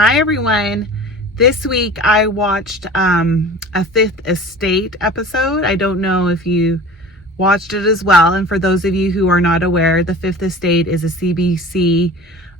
Hi everyone. This week I watched a Fifth Estate episode. I don't know if you watched it as well. And for those of you who are not aware, the Fifth Estate is a CBC,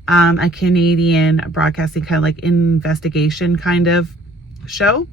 a Canadian broadcasting kind of like investigation kind of show.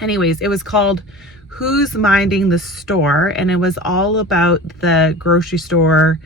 Anyways, it was called Who's Minding the Store? And it was all about the grocery store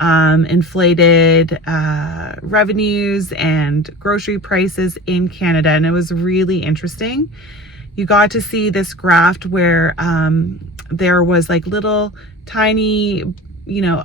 inflated revenues and grocery prices in Canada. And it was really interesting. You got to see this graph where there was like little tiny,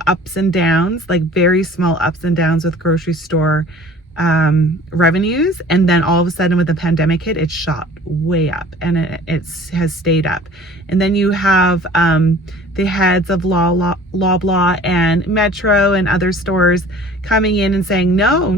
ups and downs, like very small ups and downs with grocery store revenues. And then all of a sudden with the pandemic hit, it shot way up and it has stayed up. And then you have the heads of Loblaw and Metro and other stores coming in and saying, no,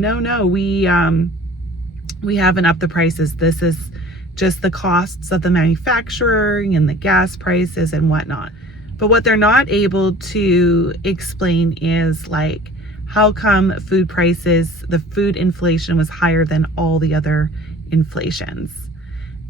we haven't upped the prices. This is just the costs of the manufacturing and the gas prices and whatnot. But what they're not able to explain is like, how come food prices, the food inflation was higher than all the other inflations?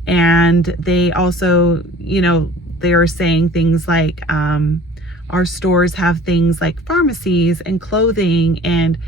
And they also, they are saying things like, our stores have things like pharmacies and clothing and,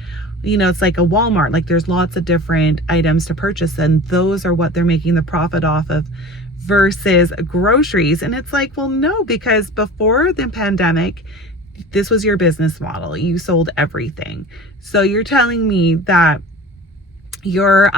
it's like a Walmart, like there's lots of different items to purchase and those are what they're making the profit off of versus groceries. And it's like, well, no, because before the pandemic, this was your business model. You sold everything. So you're telling me that your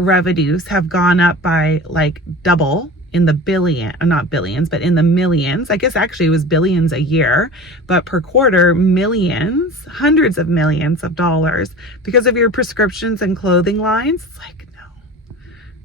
revenues have gone up by like double in the not billions, but in the millions. I guess actually it was billions a year, but per quarter, millions, hundreds of millions of dollars because of your prescriptions and clothing lines. It's like, no,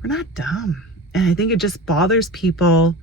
we're not dumb. And I think it just bothers people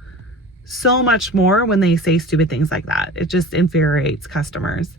so much more when they say stupid things like that. It just infuriates customers.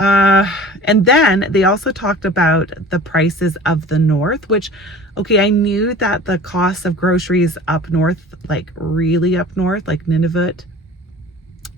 And then they also talked about the prices of the north, which, okay, I knew that the cost of groceries up north, like really up north, like Nunavut,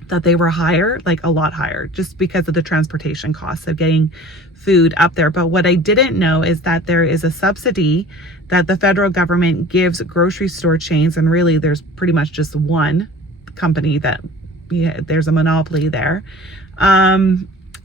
that they were higher, like a lot higher, just because of the transportation costs of getting food up there. But what I didn't know is that there is a subsidy that the federal government gives grocery store chains, and really there's pretty much just one company that there's a monopoly there.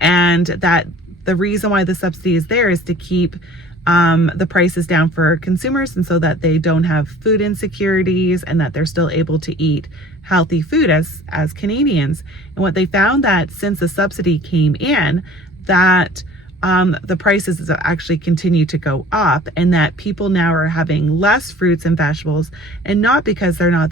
And that the reason why the subsidy is there is to keep the prices down for consumers and so that they don't have food insecurities and that they're still able to eat healthy food as Canadians. And what they found that since the subsidy came in, that the prices have actually continued to go up and that people now are having less fruits and vegetables, and not because they're not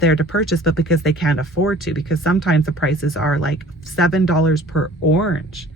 there to purchase, but because they can't afford to, because sometimes the prices are like $7 per orange.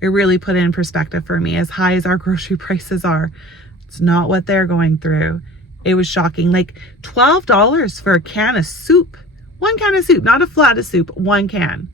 It really put it in perspective for me. As high as our grocery prices are, it's not what they're going through. It was shocking. Like $12 for a can of soup. One can of soup, not a flat of soup, one can.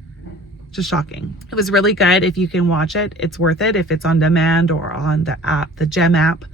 Just shocking. It was really good. If you can watch it, it's worth it. If it's on demand or on the app, the GEM app,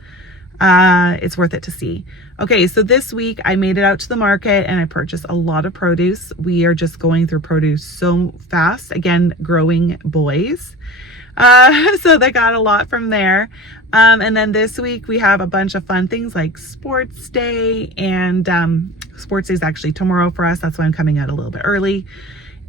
it's worth it to see. Okay, so this week I made it out to the market and I purchased a lot of produce. We are just going through produce so fast. Again, growing boys. So they got a lot from there. And then this week we have a bunch of fun things like Sports Day, and Sports Day is actually tomorrow for us. That's why I'm coming out a little bit early.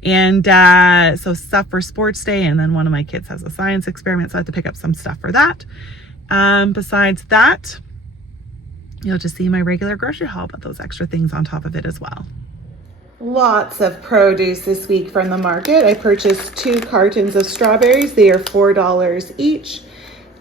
And so stuff for Sports Day, and then one of my kids has a science experiment, so I have to pick up some stuff for that. Besides that, you'll just see my regular grocery haul, but those extra things on top of it as well. Lots of produce this week from the market. I purchased 2 cartons of strawberries. They are $4 each.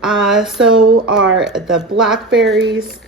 So are the blackberries,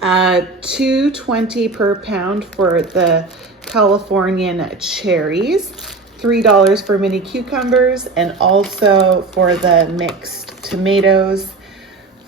$2.20 per pound for the Californian cherries, $3 for mini cucumbers, and also for the mixed tomatoes,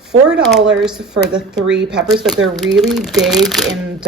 $4 for the 3 peppers, but they're really big and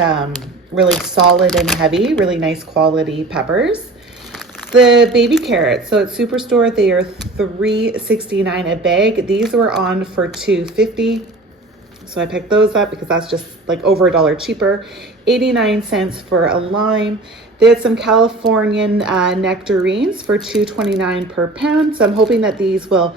really solid and heavy, really nice quality peppers. The baby carrots, so at Superstore, they are $3.69 a bag. These were on for $2.50. So I picked those up because that's just like over $1 cheaper. 89 cents for a lime. They had some Californian nectarines for $2.29 per pound. So I'm hoping that these will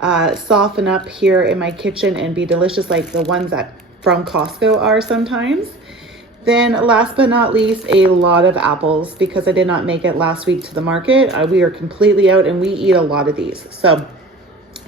soften up here in my kitchen and be delicious like the ones that from Costco are sometimes. Then last but not least, a lot of apples because I did not make it last week to the market. We are completely out and we eat a lot of these. So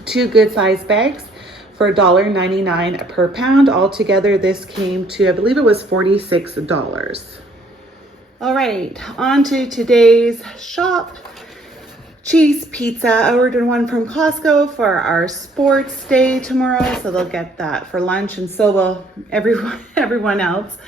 2 good sized bags for $1.99 per pound. Altogether, this came to, I believe it was $46. All right, on to today's shop. Cheese pizza. I ordered one from Costco for our sports day tomorrow, so they'll get that for lunch, and so will everyone else.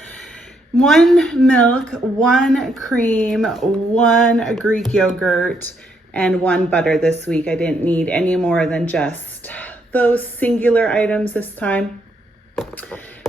1 milk, 1 cream, 1 Greek yogurt, and 1 butter this week. I didn't need any more than just those singular items this time.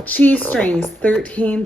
Cheese strings, $13.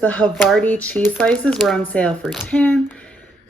The Havarti cheese slices were on sale for $10.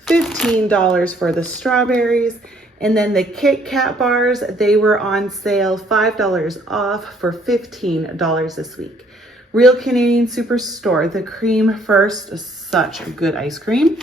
$15 for the strawberries. And then the Kit Kat bars, they were on sale $5 off for $15 this week. Real Canadian Superstore, the Cream First, such good ice cream.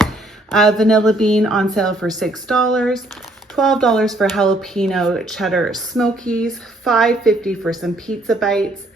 Vanilla Bean on sale for $6. $12 for jalapeno cheddar smokies. $5.50 for some pizza bites.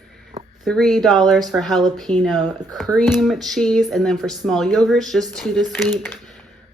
$3 for jalapeno cream cheese. And then for small yogurts, just 2 this week.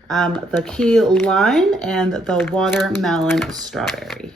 The key lime and the watermelon strawberry.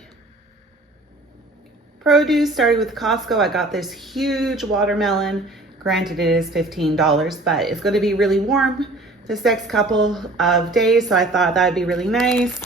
Produce, starting with Costco, I got this huge watermelon. Granted, it is $15, but it's going to be really warm this next couple of days, so I thought that'd be really nice.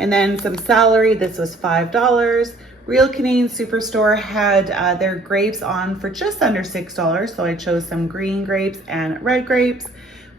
And then some celery, this was $5. Real Canadian Superstore had their grapes on for just under $6, so I chose some green grapes and red grapes.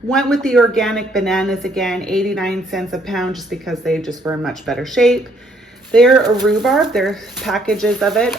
Went with the organic bananas again, 89 cents a pound, just because they just were in much better shape. Their rhubarb, their packages of it,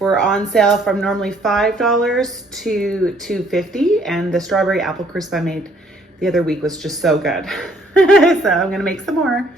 were on sale from normally $5 to $2.50, and the strawberry apple crisp I made the other week was just so good. So I'm gonna make some more.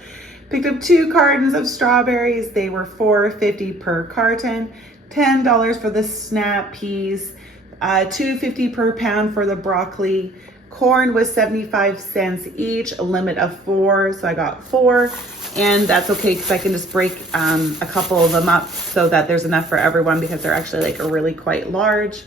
Picked up 2 cartons of strawberries. They were $4.50 per carton, $10 for the snap peas, $2.50 per pound for the broccoli. Corn was 75 cents each, a limit of 4, so I got 4, and that's okay because I can just break a couple of them up so that there's enough for everyone because they're actually like really quite large.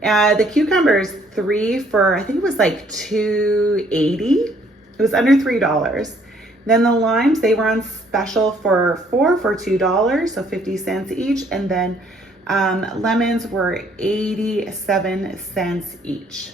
The cucumbers, 3 for, I think it was like $2.80. It was under $3. Then the limes, they were on special for 4 for $2, so 50 cents each, and then lemons were 87 cents each.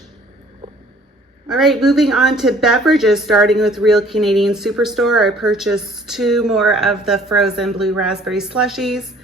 All right, moving on to beverages, starting with Real Canadian Superstore. I purchased 2 more of the frozen blue raspberry slushies.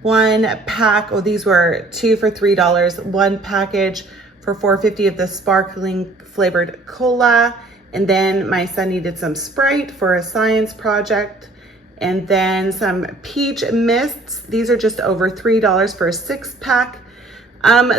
1 pack, these were 2 for $3. 1 package for $4.50 of the sparkling flavored cola. And then my son needed some Sprite for a science project. And then some peach mists. These are just over $3 for a 6-pack.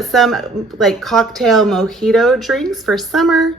Some like cocktail mojito drinks for summer.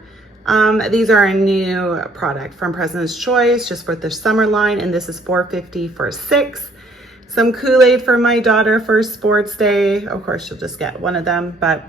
These are a new product from President's Choice, just for their summer line, and this is $4.50 for 6. Some Kool-Aid for my daughter for sports day. Of course, she'll just get one of them, but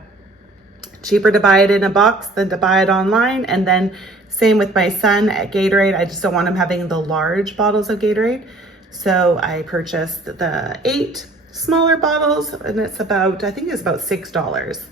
cheaper to buy it in a box than to buy it online. And then same with my son at Gatorade. I just don't want him having the large bottles of Gatorade, so I purchased the 8 smaller bottles, and it's about, I think it's about $6.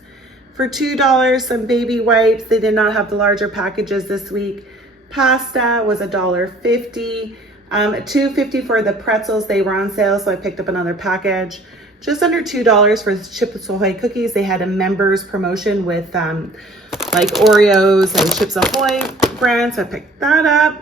For $2, some baby wipes. They did not have the larger packages this week. Pasta was $1.50. $2.50 for the pretzels. They were on sale, so I picked up another package. Just under $2 for Chips Ahoy cookies. They had a members promotion with like Oreos and Chips Ahoy brand, so I picked that up.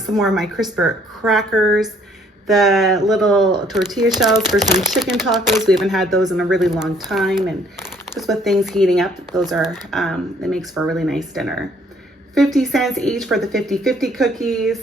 Some more of my Crisper crackers. The little tortilla shells for some chicken tacos. We haven't had those in a really long time, and just with things heating up, those are, it makes for a really nice dinner. 50 cents each for the 50-50 cookies.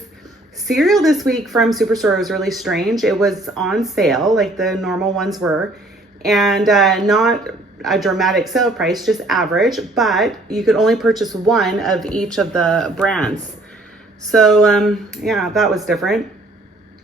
Cereal this week from Superstore was really strange. It was on sale like the normal ones were, and not a dramatic sale price, just average, but you could only purchase 1 of each of the brands. So yeah, that was different.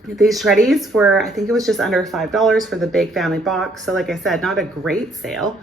These Shreddies were, I think it was just under $5 for the big family box. So like I said, not a great sale.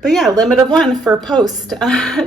But yeah, limit of 1 for Post.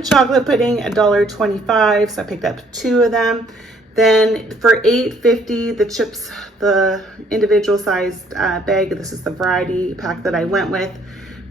Chocolate pudding, $1.25. So I picked up 2 of them. Then for $8.50, the chips, the individual sized bag, this is the variety pack that I went with.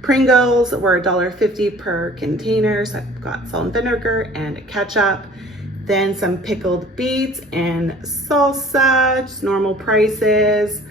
Pringles were $1.50 per container. So I've got salt and vinegar and ketchup. Then some pickled beets and salsa, just normal prices.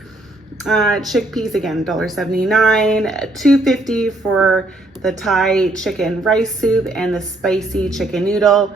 Chickpeas, again, $1.79. $2.50 for the Thai chicken rice soup and the spicy chicken noodle.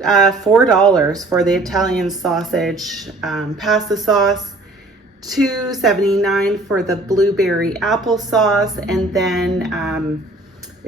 $4 for the Italian sausage pasta sauce. $2.79 for the blueberry applesauce, and then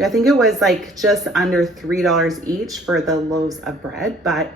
I think it was like just under $3 each for the loaves of bread, but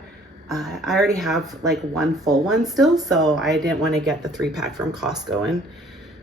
I already have like one full one still, so I didn't want to get the 3-pack from Costco and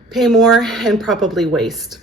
pay more and probably waste.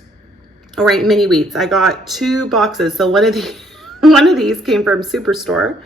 All right, mini wheats. I got 2 boxes, so one of these came from Superstore,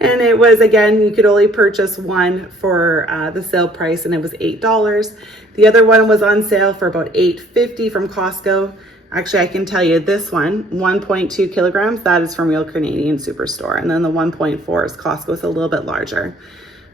and it was, again, you could only purchase one for the sale price, and it was $8. The other one was on sale for about $8.50 from Costco. Actually, I can tell you this one, 1.2 kilograms, that is from Real Canadian Superstore, and then the 1.4 is Costco. It's a little bit larger.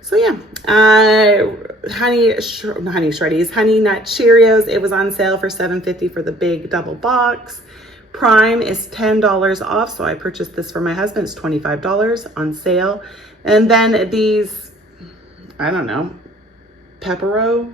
So yeah, Honey Nut Cheerios, it was on sale for $7.50 for the big double box. Prime is $10 off, so I purchased this for my husband. It's $25 on sale. And then these, I don't know, Pepero,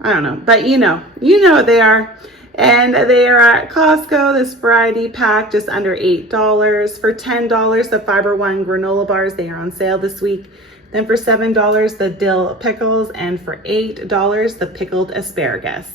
I don't know, but you know what they are. And they are at Costco, this variety pack, just under $8. For $10, the Fiber One granola bars, they are on sale this week. Then for $7, the dill pickles, and for $8, the pickled asparagus.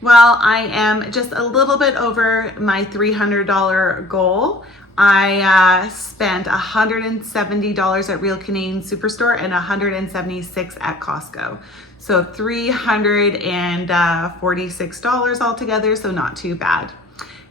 Well, I am just a little bit over my $300 goal. I spent $170 at Real Canadian Superstore and $176 at Costco. So $346 altogether, so not too bad.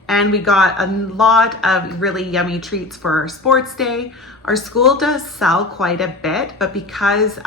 And we got a lot of really yummy treats for our sports day. Our school does sell quite a bit, but because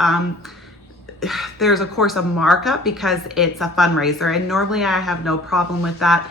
there's of course a markup because it's a fundraiser, and normally I have no problem with that,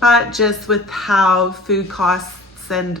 but just with how food costs and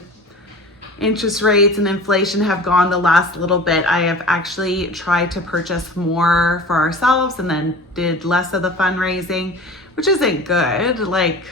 interest rates and inflation have gone the last little bit, I have actually tried to purchase more for ourselves and then did less of the fundraising, which isn't good. Like,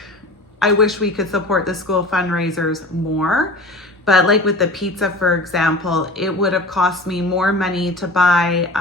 I wish we could support the school fundraisers more. But like with the pizza, for example, it would have cost me more money to buy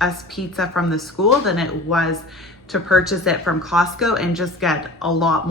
us pizza from the school than it was to purchase it from Costco and just get a lot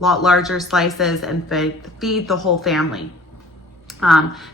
larger slices and feed the whole family.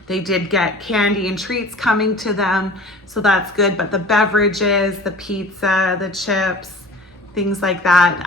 They did get candy and treats coming to them, so that's good. But the beverages, the pizza, the chips, things like that,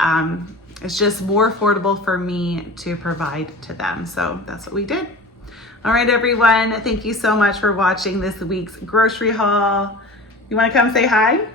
it's just more affordable for me to provide to them. So that's what we did. All right, everyone. Thank you so much for watching this week's grocery haul. You want to come say hi?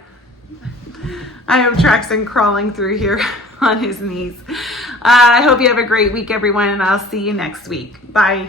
I have Traxon crawling through here on his knees. I hope you have a great week, everyone, and I'll see you next week. Bye.